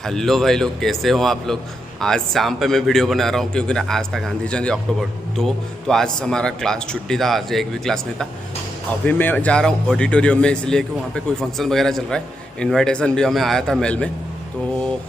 Hello भाई लोग, कैसे हो आप लोग। आज शाम पे मैं वीडियो बना रहा हूँ क्योंकि ना आज था गांधी जयंती अक्टूबर 2। तो आज हमारा क्लास छुट्टी था, आज एक भी क्लास नहीं था। अभी मैं जा रहा हूँ ऑडिटोरियम में, इसलिए कि वहाँ पे कोई फंक्शन वगैरह चल रहा है। इनविटेशन भी हमें आया था मेल में। तो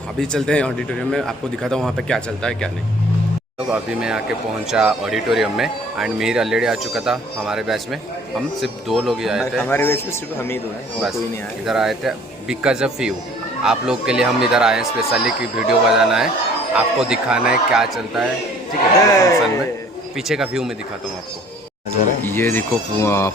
अभी चलते हैं ऑडिटोरियम में, आपको दिखाता हूँ वहाँ पर क्या चलता है क्या नहीं। तो अभी मैं आके पहुँचा ऑडिटोरियम में एंड मीर ऑलरेडी आ चुका था हमारे बैच में। हम सिर्फ 2 लोग ही आए थे हमारे बैच में, सिर्फ हम ही 2 हैं, बस। कोई नहीं आया। इधर आए थे बिकॉज ऑफ यू, आप लोग के लिए हम इधर आए हैं स्पेशली कि वीडियो बनाना है, आपको दिखाना है क्या चलता है, ठीक है। फंक्शन में पीछे का व्यू में दिखाता हूँ आपको। तो ये देखो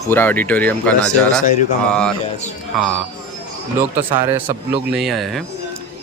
पूरा ऑडिटोरियम का नज़ारा। और हाँ, लोग तो सारे सब लोग नहीं आए हैं,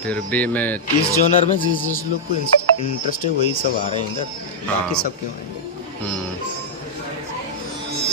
फिर भी मैं इस जोनर में जिस लोग को इंटरेस्ट है वही सब आ रहे हैं इधर, बाकी सब क्यों आएंगे।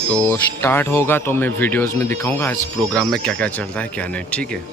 तो स्टार्ट होगा तो मैं वीडियोस में दिखाऊंगा आज प्रोग्राम में क्या क्या चल रहा है क्या नहीं, ठीक है।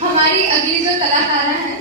हमारी अगली जो कलाकारा हैं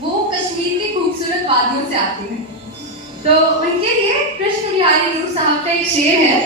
वो कश्मीर की खूबसूरत वादियों से आती हैं। तो उनके लिए कृष्ण बिहारी नूर साहब का एक शेर है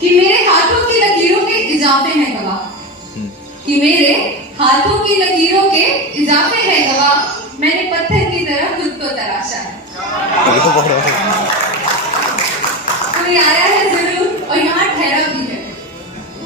कि मेरे हाथों की लकीरों के इजाफे हैं गवाह, कि मेरे हाथों की लकीरों के इजाफे हैं गवाह, मैंने पत्थर की तरह खुद को तराशा है। कोई आया है जरूर और यहाँ ठहरा भी है,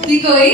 कि कोई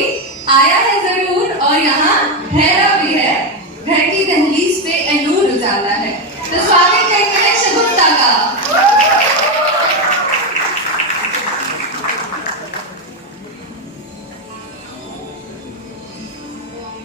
आया है जरूर और यहाँ ठहरा भी है, घर की दहलीज पे नूर उजाला है। तो स्वागत करते हैं शगुफ्ता का।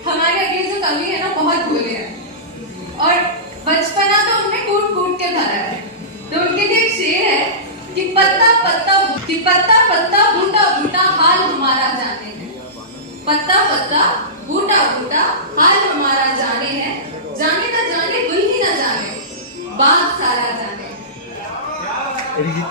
हमारे अगले जो कवि है ना बहुत भोले हैं और बचपना तो उनने कूट कूट के भरा है। तो उनके लिए एक शेर है कि पत्ता पत्ता बूटा बूटा हाल हमारा जाने है, पत्ता पत्ता बूटा बूटा हाल हमारा जाने है, जाने ना जाने गुल ही ना जाने, बाग सारा जाने।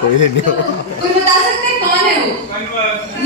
कोई नहीं, कोई बता सकते हैं कौन है वो?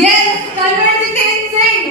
यस, कन्वर्जित सिंह।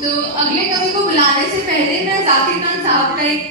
तो अगले कवि को बुलाने से पहले मैं जाकिर खान साहब का एक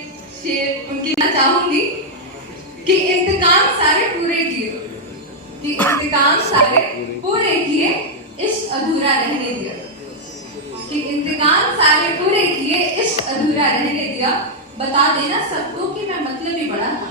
शेर उनकी ना चाहूंगी कि इंतकाम सारे पूरे किए, कि इंतकाम सारे पूरे किए, इश्क अधूरा रहने दिया, कि इंतकाम सारे पूरे किए, इश्क अधूरा रहने दिया, बता देना सबको कि मैं मतलब ही बड़ा था,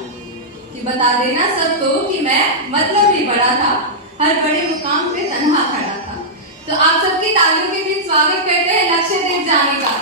कि बता देना सबको कि मैं मतलब ही बड़ा था, हर बड़े मुकाम पे तन्हा खड़ा था। तो आप सबकी तालियों के बीच स्वागत करते हैं लक्ष्यदीप जानी का।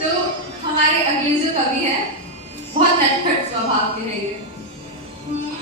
तो हमारे अगले जो कवि हैं बहुत नटखट स्वभाव के हैं ये,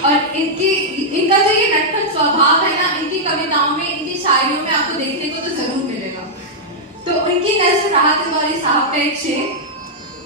और इनका जो ये नटखट स्वभाव है ना, इनकी कविताओं में, इनकी शायरियों में आपको देखने को तो जरूर मिलेगा। तो उनकी नज़्म राहत गौरी साहब का एक शेर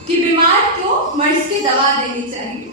कि बीमार को मर्ज की दवा देनी चाहिए,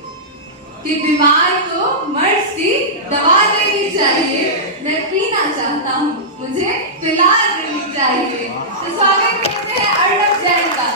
कि बीमार को मर्ज की दवा देनी चाहिए, मैं पीना चाहता हूँ मुझे पिला देनी चाहिए। तो स्वागत करते हैं अर्णव जैन का।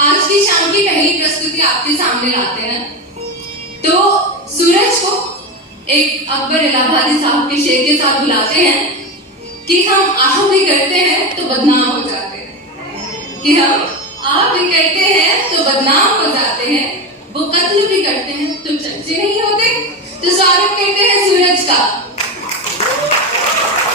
आज की शाम की पहली प्रस्तुति आपके सामने लाते हैं। तो सूरज को एक अकबर इलाहाबादी साहब के शेर के साथ बुलाते हैं कि हम आह भी करते हैं तो बदनाम हो जाते हैं, कि हम आह भी करते हैं तो बदनाम हो जाते हैं, वो कत्ल भी करते हैं तो चर्चे नहीं होते। तो स्वागत करते हैं सूरज का।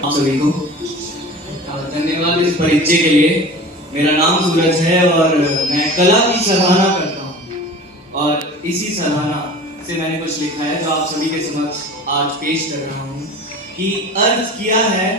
आप सभी को धन्यवाद इस परिचय के लिए। मेरा नाम सूरज है और मैं कला की सराहना करता हूँ, और इसी सराहना से मैंने कुछ लिखा है जो आप सभी के समक्ष आज पेश कर रहा हूँ। कि अर्ज किया है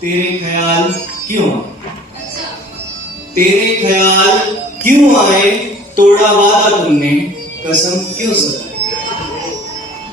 तेरे ख्याल क्यों, तेरे ख्याल क्यों आए, तोड़ा वादा तुमने कसम क्यों सताई,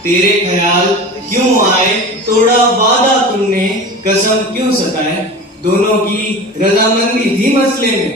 तेरे ख्याल क्यों आए, तोड़ा वादा तुमने कसम क्यों सताए, दोनों की रजामंदी थी मसले में,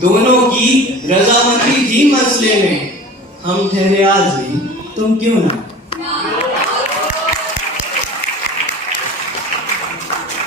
दोनों की रजामंदी थी मसले में, हम ठहरे आज भी तुम क्यों ना।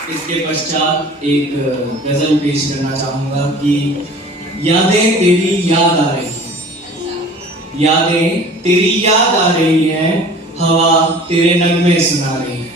इसके पश्चात एक गजल पेश करना चाहूंगा कि यादें तेरी याद आ रही हैं, यादें तेरी याद आ रही हैं, हवा तेरे नगमे सुना रही है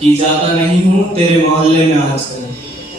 कि जाता नहीं हूँ तेरे मोहल्ले में आजकल,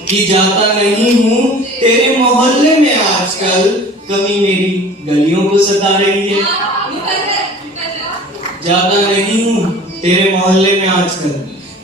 कि जाता नहीं हूँ तेरे मोहल्ले में आजकल, कमी मेरी गलियों को सता रही है। जाता नहीं हूँ तेरे मोहल्ले में आजकल,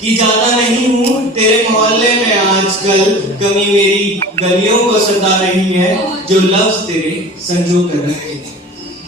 कि जाता नहीं हूँ तेरे मोहल्ले में आजकल, कमी मेरी गलियों को सता रही है। जो लफ्ज तेरे संजो कर रखे,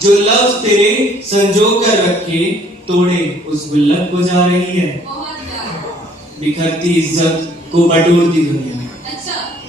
जो लफ्ज तेरे संजो कर रखे, तोड़े उस गुल्लक को जा रही है। बिखरती इज्जत को बटोरती दुनिया,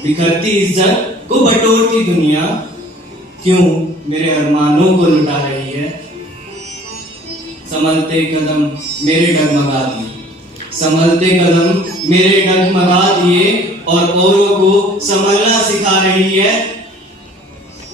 बिखरती इज्जत को बटोरती दुनिया, क्यों मेरे अरमानों को लुटा रही है। संभलते कदम मेरे डगमगा दिए, संभलते कदम मेरे डगमगा दिए, और औरों को संभलना सिखा रही है।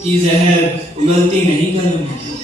कि जहर उगलती नहीं कलम मेरी,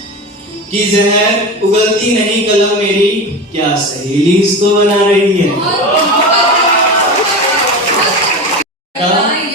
कि जहर उगलती नहीं कलम मेरी, क्या सहेली इसको बना रही है।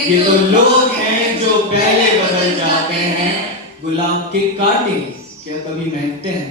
ये तो लोग हैं जो पहले बदल जाते हैं, गुलाब के कांटे क्या कभी महकते हैं।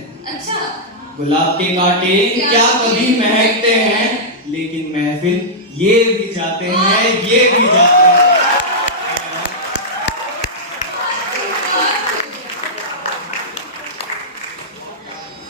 गुलाब के कांटे क्या कभी महकते हैं, लेकिन महफिल ये भी जाते हैं, ये भी जाते हैं।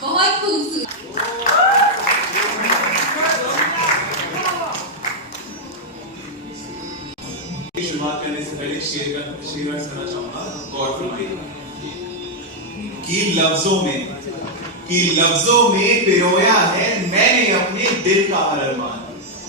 बहुत खूबसूरत। शुरुआत करने से पहले शेर करना चाहूंगा। गौर फरमाइए कि लफ्जों में पिरोया है मैंने अपने दिल का हर अरमान,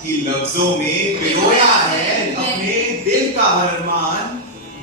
कि लफ्जों में पिरोया है अपने दिल का हर अरमान,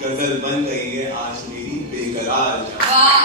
गजल बन गई है आज मेरी बेकरार जान।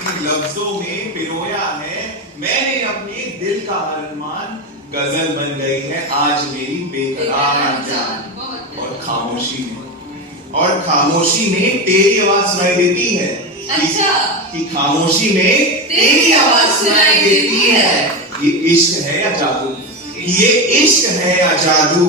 कि लफ्जों में पिरोया है मैंने अपने दिल का हर अरमान, गजल बन गई है आज मेरी बेकरार जान। और खामोशी में तेरी आवाज सुनाई देती है। कि खामोशी में तेरी आवाज सुनाई देती है। ये इश्क है या जादू, ये इश्क है या जादू,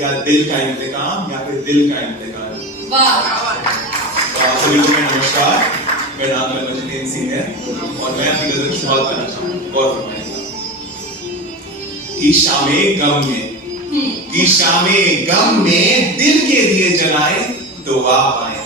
या दिल का इंतकाम या फिर दिल का इंतकाम। सभी को नमस्कार, मेरा नाम मजदीन सिंह है और मैं अपनी गजल की शुरुआत करना चाहूंगा। और कि शामे गम में दिल के दिए जलाए तो आप आए।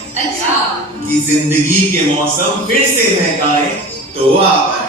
कि जिंदगी के मौसम फिर से महकाए तो आप आए।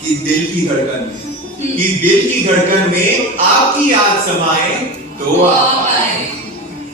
कि दिल की धड़कन में आपकी याद समाए तो आप आए।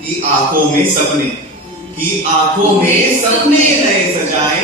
कि आंखों में सपने नए सजाए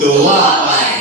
तो आप आए।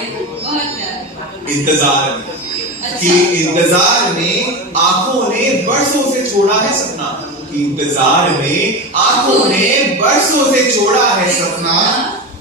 इंतजार में आंखों ने बरसों से छोड़ा है सपना, कि इंतजार में आंखों ने बरसों से छोड़ा है सपना,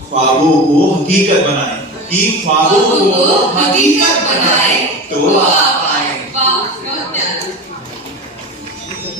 ख्वाबों को हकीकत बनाए। कि ख्वाबों को हकीकत बनाए तो आप आए।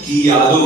कि यादों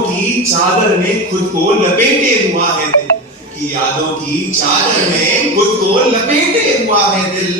की चादर में खुद को लपेटे हुआ है दिल, कि यादों की चादर में खुद को लपेटे हुआ है दिल,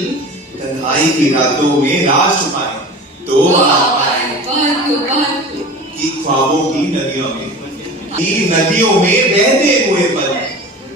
तन्हाई की रातों में राज छुपाए तो आप आए। कि ख्वाबों की नदियों में बहते हुए पल,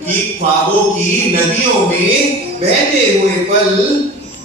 कि ख्वाबों की नदियों में बहते हुए पल,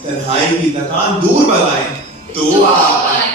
तन्हाई की थकान दूर भगाए तो आप आए।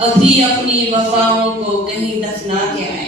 अभी अपनी वफाओं को कहीं दफना के आए।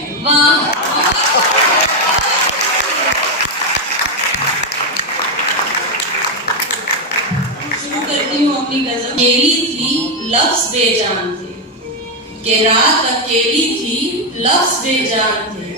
शुरू करती हूँ अपनी गजल। अकेली थी लफ्ज बेजान थे, कि रात अकेली थी लफ्ज बेजान थे,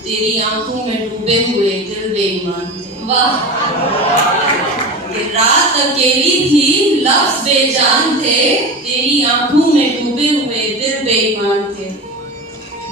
तेरी आंखों में डूबे हुए दिल बेईमान थे। कि रात अकेली थी लफ्ज बेजान थे, तेरी आंखों में डूबे हुए दिल बेईमान थे,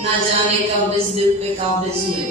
ना जाने कब इस दिल पे काबिज हुए।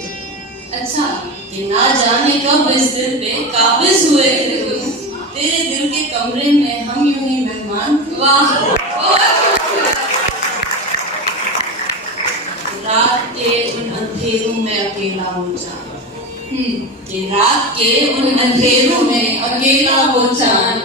कि ना जाने कब इस दिल पे काबिज हुए, तेरे दिल के कमरे में हम यूं ही मेहमान थे। रात के उन अंधेरों में अकेला हो जान, कि रात के उन अंधेरों में अकेला हो जान,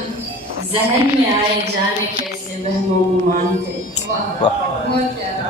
जहन में आए जाने कैसे वहमो गुमान थे। बहुत प्यारा।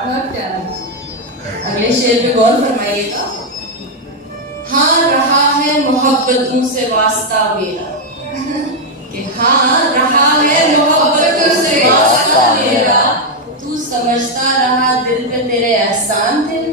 अगले शेर पे गौर फरमाइएगा। हाँ रहा है मोहब्बतों से वास्ता मेरा, कि हाँ रहा है मोहब्बतों से वास्ता मेरा, तू समझता रहा दिल पे तेरे एहसान थे।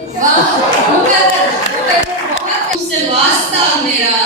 तुझसे वास्ता मेरा,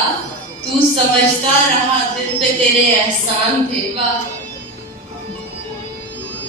तू समझता रहा दिल पे तेरे एहसान थे।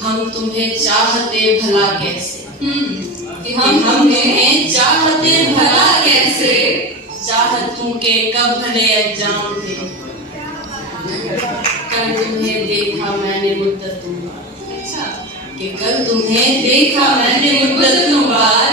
हम तुम्हें चाहते भला कैसे, कि हम तुम्हें चाहते भला कैसे, चाहतों के कब भले अंजाम थे। कल तुम्हें देखा मैंने मुद्दतों बार, कि कल तुम्हें देखा मैंने मुद्दतों बार,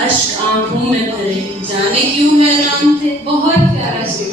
अश्क आंखों में भरे जाने क्यों हैरान थे। बहुत प्यारा शेर।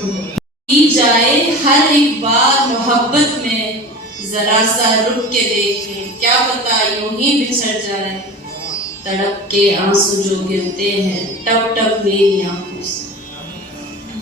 की जाए हर एक बार मोहब्बत में, जरा सा रुक के देखें क्या पता यूं ही बिछड़ जाए। तड़प के आंसू जो गिरते हैं टप टप मेरी आंखों से,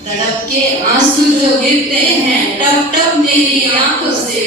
तड़प के आंसू जो गिरते हैं टप टप मेरी आंखों से,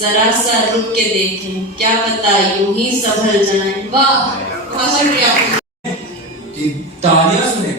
जरा सा रुक के देखें क्या पता यूं ही संभल जाए। वाह बहुत शुक्रिया। कि तालियां सुने,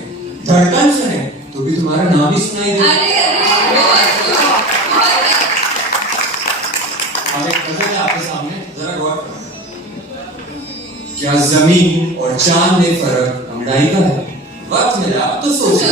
धड़कन सुने तो भी तुम्हारा नाम ही सुनाई दे। अरे अब एक गजल है आपके सामने, जरा गौर करो। क्या जमीन और चांद में फर्क अंगड़ाई का है, वक्त मिला तो सोचो।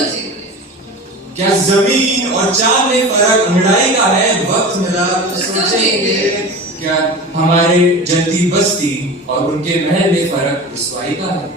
क्या जमीन और चांद में फर्क अंगड़ाई का है, वक्त मिला तो सोचेंगे। क्या हमारे जलती बस्ती और उनके महल में फर्क रुसवाई का है,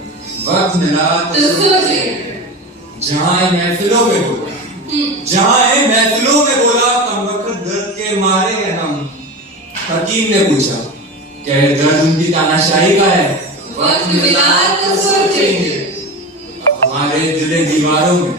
वक्त मिला तो सोचेंगे। जहाँ महफिलों में बोला, जहाँ महफिलों में बोला, कम वक्त दर्द के मारे हैं हम। हकीम ने पूछा क्या ये दर्द उनकी तानाशाही का है, वक्त मिला तो सोचेंगे। अब हमारे दिले दीवारों में,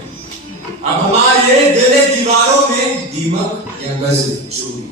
अब हमारे दिले दीवारों में दीमक या गजल जो भी,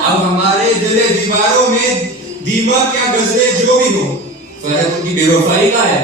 अब हमारे दिले दीवारों में दीमक या गजले जो भी हो, फर्क उनकी बेवफाई का है,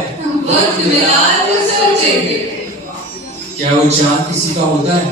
वक्त मिला तो सोचेंगे। क्या वो चांद किसी का होता है,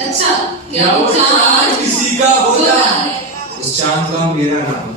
अच्छा क्या वो चांद किसी का होता है, उस चांद का मेरा नाम।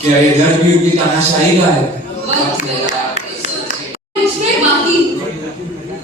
क्या ये दर्द भी उनकी तानाशाही का है, वक्त मिला तो सोचेंगे। मुझमें बाकी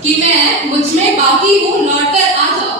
कि मैं मुझमें बाकी हूँ लौट कर आ जाओ,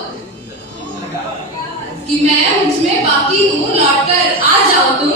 कि मैं मुझमें बाकी हूँ लौट कर आ जाओ तुम,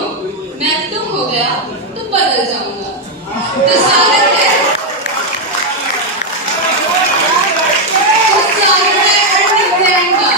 मैं तुम हो गया तो बदल जाऊंगा। तो स्वागत है, तो स्वागत है अर्णव जैन का।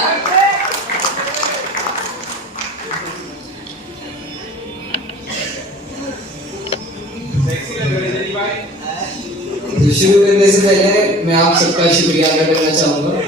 शुरू करने से पहले मैं आप सबका शुक्रिया अदा करना चाहूँगा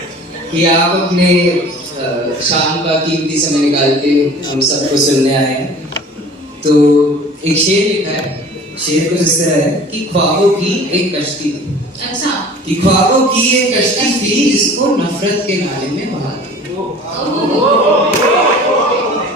कि आप अपने शाम का कीमती समय निकाल के हम सबको सुनने आए हैं। तो एक शेर लिखा है, शेर कुछ इस तरह है कि ख्वाबों की एक कश्ती थी, अच्छा कि ख्वाबों की एक कश्ती थी जिसको नफरत के नाले में बहा दिया,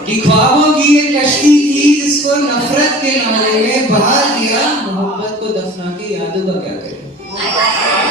कि ख्वाबों की एक कश्ती थी जिसको नफरत के नाले में बहा दिया। मोहब्बत को दफना के यादों का क्या करें,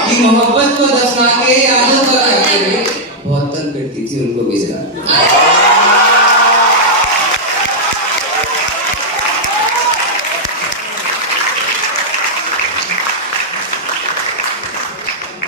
कि मोहब्बत को दफना के यादों का क्या करें, बहुत तंग करती थी उनको बेचारा।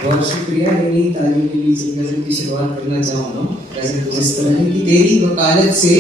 बहुत शुक्रिया। मेरी तालीम के बीच गजल की शुरुआत करना चाहूँगा। गजल कुछ इस तरह है कि तेरी वकालत से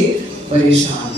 परेशान,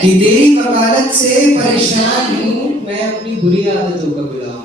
कि तेरी वकालत से परेशान हूँ मैं अपनी बुरी आदतों का गुलाम,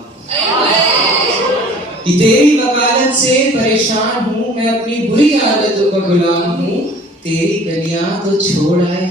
कि तेरी वकालत से परेशान हूँ मैं अपनी बुरी आदतों का गुलाम हूँ। तेरी गलियां तो छोड़ आए,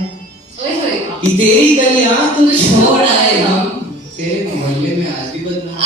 कि तेरी गलियां तो छोड़ आए हम, तेरे मोहल्ले में आज भी बदनाम।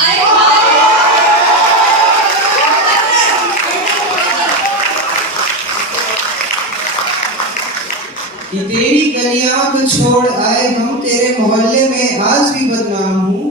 कि तेरी गलियां तो छोड़ आए हम, तेरे मोहल्ले में आज भी बदनाम हूँ।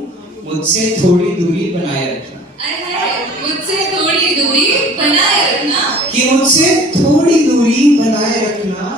मुझसे थोड़ी दूरी बनाए रखना, मुझसे थोड़ी दूरी बनाए रखना, कि मुझसे थोड़ी दूरी बनाए रखना।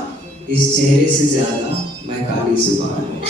इस चेहरे से ज्यादा मैं काली जुबान हूँ।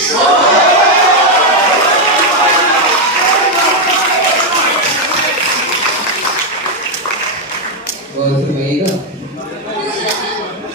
गौर फरमाइएगा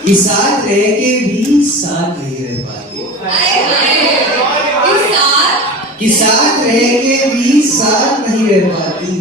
कि साथ रह के भी साथ नहीं रह पाती, कि साथ रह के भी साथ नहीं रह पाती।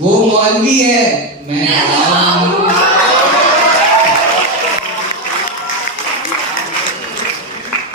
वो मौलवी है, मैं हराम हूँ।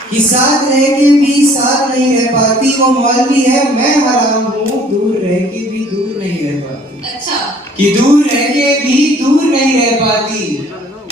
कि साथ रह के भी साथ नहीं रह पाती, वो मौलवी है, मैं हराम हूँ। दूर रह के भी दूर नहीं रह पाती। अच्छा। कि दूर रह के भी दूर नहीं रह पाती,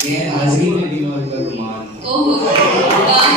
ये हाजिरी में भी मौत का गुमान। ओहो, वाह।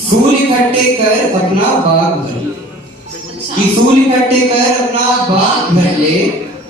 फूल इकट्ठे कर अपना बाग भर ले, कि फूल इकट्ठे कर अपना बाग भर ले,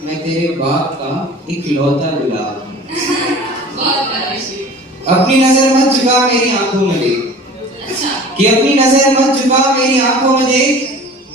मैं तेरे बाग का इकलौता गुलाब हूँ। बहुत प्यारा शेर। अपनी नजर मत झुका मेरी आंखों में देख, अच्छा। कि अपनी नजर मत झुका मेरी आंखों में देख,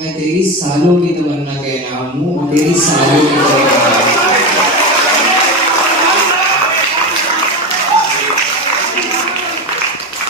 मैं तेरी सालों की तमन्ना का इनाम हूँ, तेरी सालों की तमन्ना।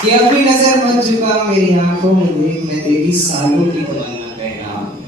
कि अपनी नजर मत झुका मेरी आंखों में देख, मैं तेरी सालों की तमन्ना का इनाम हूँ।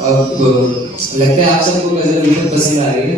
अब लगता है आप सबको गजल बिल्कुल पसंद आ रही है।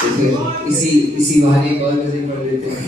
तो फिर इसी बहाने एक और गजल पढ़ लेते हैं।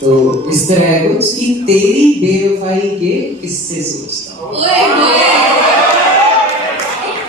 तो इस तरह है कुछ कि तेरी बेवफाई के किस्से सोचता हूँ, ओए होए,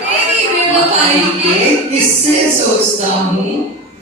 तेरी बेवफाई के किस्से सोचता हूँ,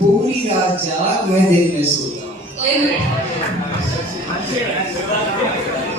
पूरी रात जाग मैं दिन में सोता हूँ। ओए होए,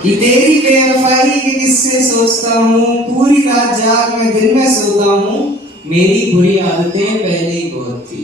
कि तेरी बेवफाई के किस्से सोचता हूँ, पूरी रात जाग मैं दिन में सोता हूँ। मेरी बुरी आदतें पहले ही बहुत थी,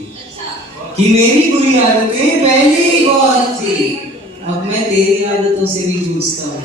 कि मेरी बुरी आदतें पहले ही बहुत थी, अब मैं तेरी आदतों से भी जूझता हूँ।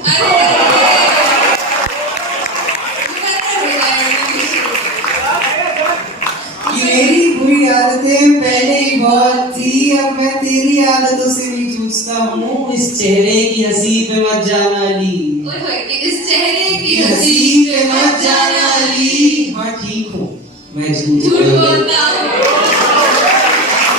कि मेरी बुरी आदतें पहले ही बहुत थी, अब मैं तेरी आदतों से भी जूझता हूँ। इस चेहरे की हंसी पे मत जाना ली, ओए होए, इस चेहरे की हंसी हंसी पे मत जाना ली। हाँ ठीक हूँ, मैं झूठ झूठ बोलता बोलता हूँ।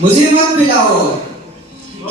मुझे मत पिलाओ,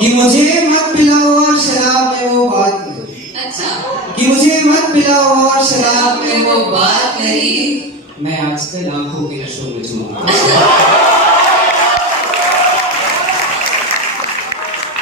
कि मुझे मत पिलाओ और शराब में वो बात नहीं। अच्छा। कि मुझे मत पिलाओ और शराब में वो बात नहीं, मैं आजकल आंखों के नशों में झूम रहा हूं।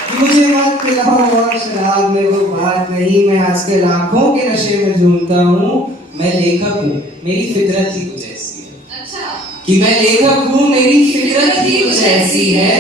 कि मुझे मत पिलाओ और शराब में वो बात नहीं, मैं आजकल आंखों के नशे में झूमता हूँ। मैं लेखक हूँ, मेरी फितरत ही कुछ ऐसी है। अच्छा। कि मैं लेखक हूँ, मेरी फितरत ही कुछ ऐसी है।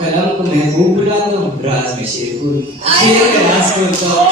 कलम को महबूब बुलाता हूँ, राज में शेर का राज खोलता हूँ।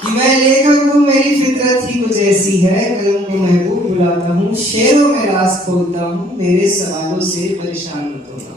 कि मैं लेखक हूँ, मेरी फितरत ही कुछ ऐसी है। कलम को महबूब बुलाता हूँ, शेरों में राज खोलता हूँ। मेरे सवालों से परेशान मत होना।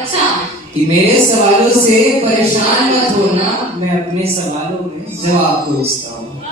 अच्छा। कि मेरे सवालों से परेशान मत होना, मैं अपने सवालों में जवाब खोजता हूँ।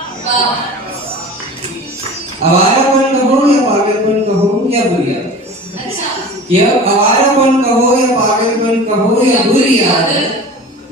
आवारापन कहो या पागलपन कहो या बुरी आदत। अच्छा। कि अब आवारापन कहो या पागलपन कहो या बुरी आदत,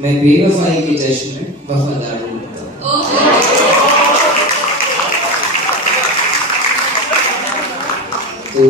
मैं बेवफाई के जश्न में वफादार ढूंढता हूँ। ओहो। तो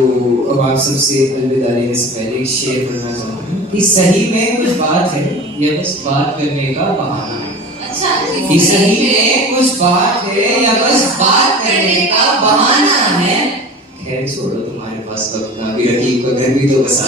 अब आप सबसे अलविदा लेने से पहले एक शेर पढ़ना चाहूँगा कि सही में कुछ बात है या बस बात करने का बहाना है। अच्छा। कि सही में कुछ बात है या बस बात करने का बहाना है। खैर छोड़ो, तुम्हारे पास वक्त ना भी, रकीब का घर भी तो बसा।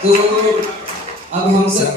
तो अब हम सब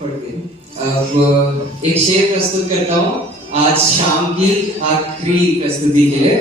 पढ़ते हैं। अब एक शेर प्रस्तुत करता हूँ आज शाम की आखिरी प्रस्तुति के लिए।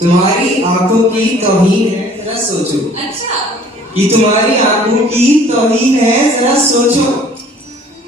तुम्हारी आंखों की तौहीन है, जरा सोचो। अच्छा। कि तुम्हारी आंखों की तौहीन है, जरा सोचो।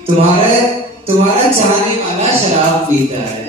तुम्हारा चाहने वाला शराब पीता है।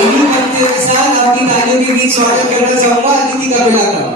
इन्हीं पंक्तियों के साथ आपकी तालियों के बीच स्वागत करना चाहूंगा अतिथि कपिला का।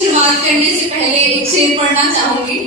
शुरुआत करने से पहले एक शेर पढ़ना चाहूंगी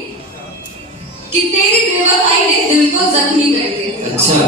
कि तेरी बेवफाई ने दिल को जख्मी कर दिया। अच्छा।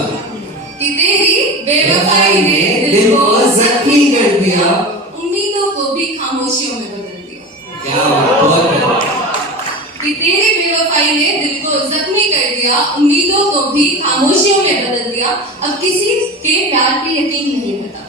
कि तेरी बेवफाई ने दिल को जख्मी कर दिया, उम्मीदों को भी खामोशियों में बदल दिया। क्या बात, बहुत बढ़िया। कि तेरी बेवफाई ने दिल को जख्मी कर दिया, उम्मीदों को भी खामोशियों में बदल दिया, अब किसी के प्यार पे यकीन नहीं होता।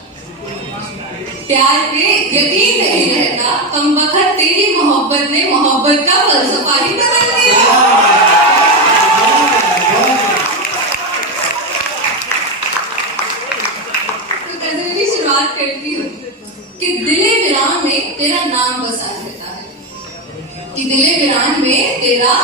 प्यार पे यकीन नहीं रहता, कम वक्त तेरी मोहब्बत ने मोहब्बत का फलसफा ही बदल दिया। तो गजल की शुरुआत करती हूँ कि दिले वीरान में तेरा नाम बसा रहता है, कि दिले वीरान में तेरा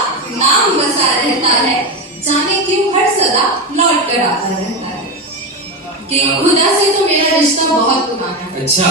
नाम बसा रहता है, जाने क्यों हर सदा लौट कर आता रहता है, कि खुदा से तो मेरा रिश्ता बहुत पुराना है। अच्छा,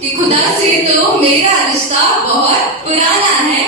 कि खुदा से तो मेरा रिश्ता बहुत पुराना है,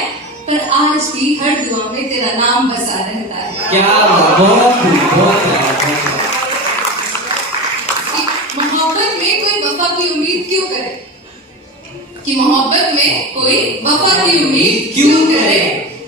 पर आज भी हर दुआ में तेरा नाम बसा रहता है। क्या बहुत कि मोहब्बत में कोई वफा की उम्मीद क्यों करे, कि मोहब्बत में कोई वफा की उम्मीद क्यों करे,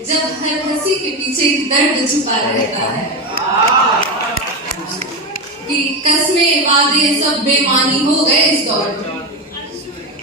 जब हर हंसी के पीछे एक दर्द छुपा रहता है। कि कस्में वादे सब बेमानी हो गए इस दौर में,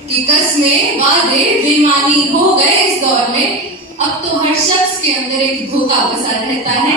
कि कस्में वादे बेमानी हो गए इस दौर में, अब तो हर शख्स के अंदर एक धोखा बसा रहता है,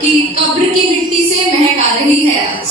कि कब्र की मिट्टी से महक आ रही है आज,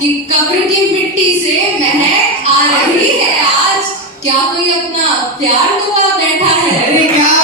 कि कब्र की मिट्टी से महक आ रही है आज, क्या कोई अपना प्यार दुआ बैठा है। अरे क्या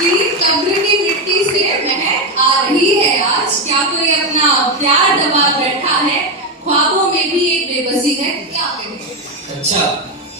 कि कब्र की मिट्टी से महक आ रही है आज, क्या कोई अपना प्यार दबा बैठा है, ख्वाबों में भी एक बेबसी है, क्या कहें। अच्छा,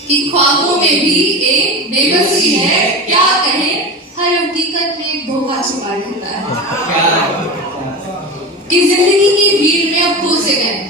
कि ख्वाबों में भी एक बेबसी है, क्या कहें, हर हकीकत में एक धोखा छुपा रहता है। कि जिंदगी की भीड़ में अब खो से गए,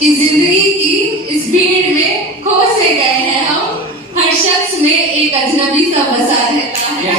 कि जिंदगी की इस भीड़ में खो से गए हैं हम, हर शख्स में एक अजनबी सा बसा रहता है।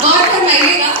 गौर फरमाइएगा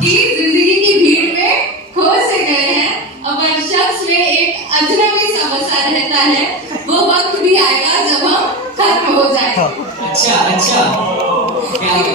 कि जिंदगी की भीड़ में खो से गए हैं, अब हर शख्स में एक अजनबी सा बसा रहता है, वो वक्त भी आएगा जब हम खत्म हो जाएंगे। अच्छा,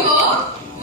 वो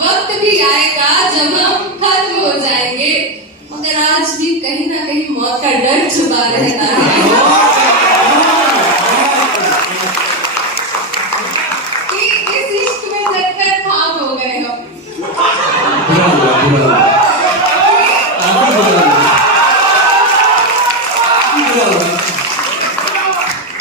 वक्त भी आएगा जब हम खत्म हो जाएंगे, मगर आज भी कहीं ना कहीं मौत का डर छुपा रहता है। कि इस इश्क में जलकर खाक हो गए हम,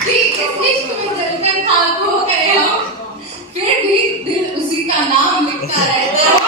कि इस इश्क में जलकर खाक हो गए हम, फिर भी दिल उसी का नाम लिखता रहता है।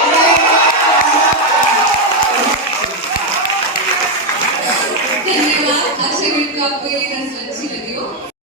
धन्यवाद, आशा करती हूँ आपको ये गजल अच्छी लगी हो।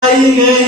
आई गई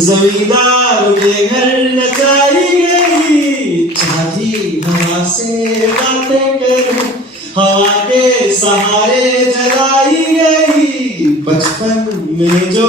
जमींदार के घर नचाई गई, चाही हवा से बातें करूं, हवा के सहारे जलाई गई, बचपन में जो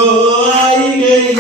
आई गई,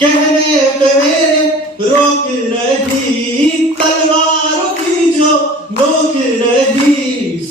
कहने पे मेरे रोक रही, तलवारों की जो नोक रही,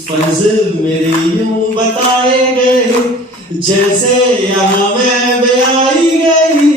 फर्ज मेरे यूं बताए गए, जैसे यहाँ मैं ब्याई गई,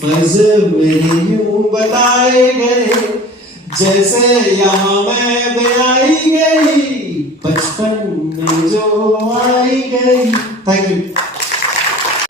फर्ज मेरे यूं बताए गए, जैसे यहाँ मैं ब्याई गई, बचपन में जो आई गई। Thank you.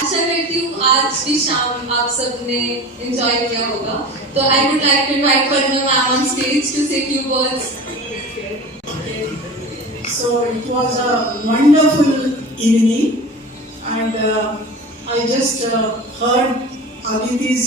आशा करती हूँ आज की शाम आप सबने एंजॉय किया होगा, तो I would like to invite Padma ma'am on stage to say few words. So it was a wonderful evening, and I just heard Aditi's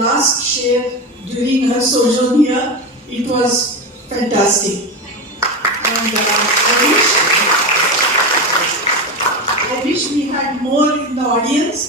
last share during her sojourn here. It was fantastic, and I wish we had more in the audience.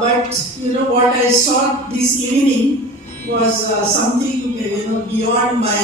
But you know what I saw this evening was something beyond my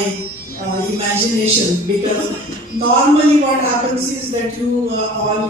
imagination, because normally what happens is that you all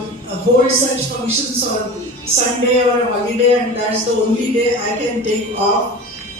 hold such functions on Sunday or holiday, and that's the only day I can take off.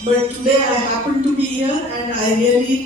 But today I happened to be here, and I really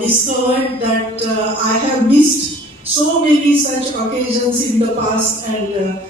discovered that I have missed so many such occasions in the past, and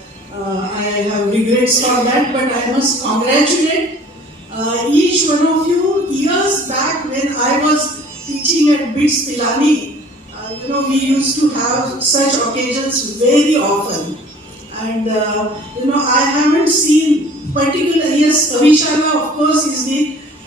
I have regrets for that. But I must congratulate each one of you. Years back when I was teaching at BITS Pilani, we used to have such occasions very often, and I haven't seen particular. Yes, Kavishala of course is the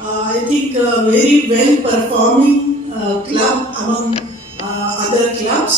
I think very well performing club among other clubs.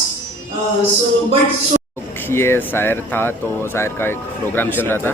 ये शायर था, तो शायर का एक programme चल रहा था,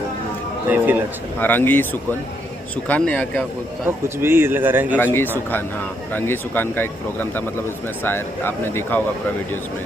तो रंगी सुखान या क्या था, कुछ भी रंगी सुखान, हाँ रंगी सुखान का एक प्रोग्राम था। मतलब इसमें शायर आपने देखा होगा पूरा वीडियोस में,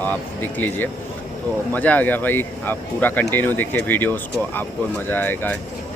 आप देख लीजिए, तो मज़ा आ गया भाई। आप पूरा कंटिन्यू देखिए वीडियोस को, आपको मज़ा आएगा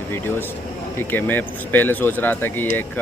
वीडियोस। ठीक है, मैं पहले सोच रहा था कि एक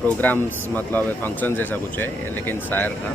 प्रोग्राम्स मतलब फंक्शन जैसा कुछ है, लेकिन शायर था,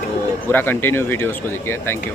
तो पूरा कंटिन्यू वीडियोस को देखिए। Thank you.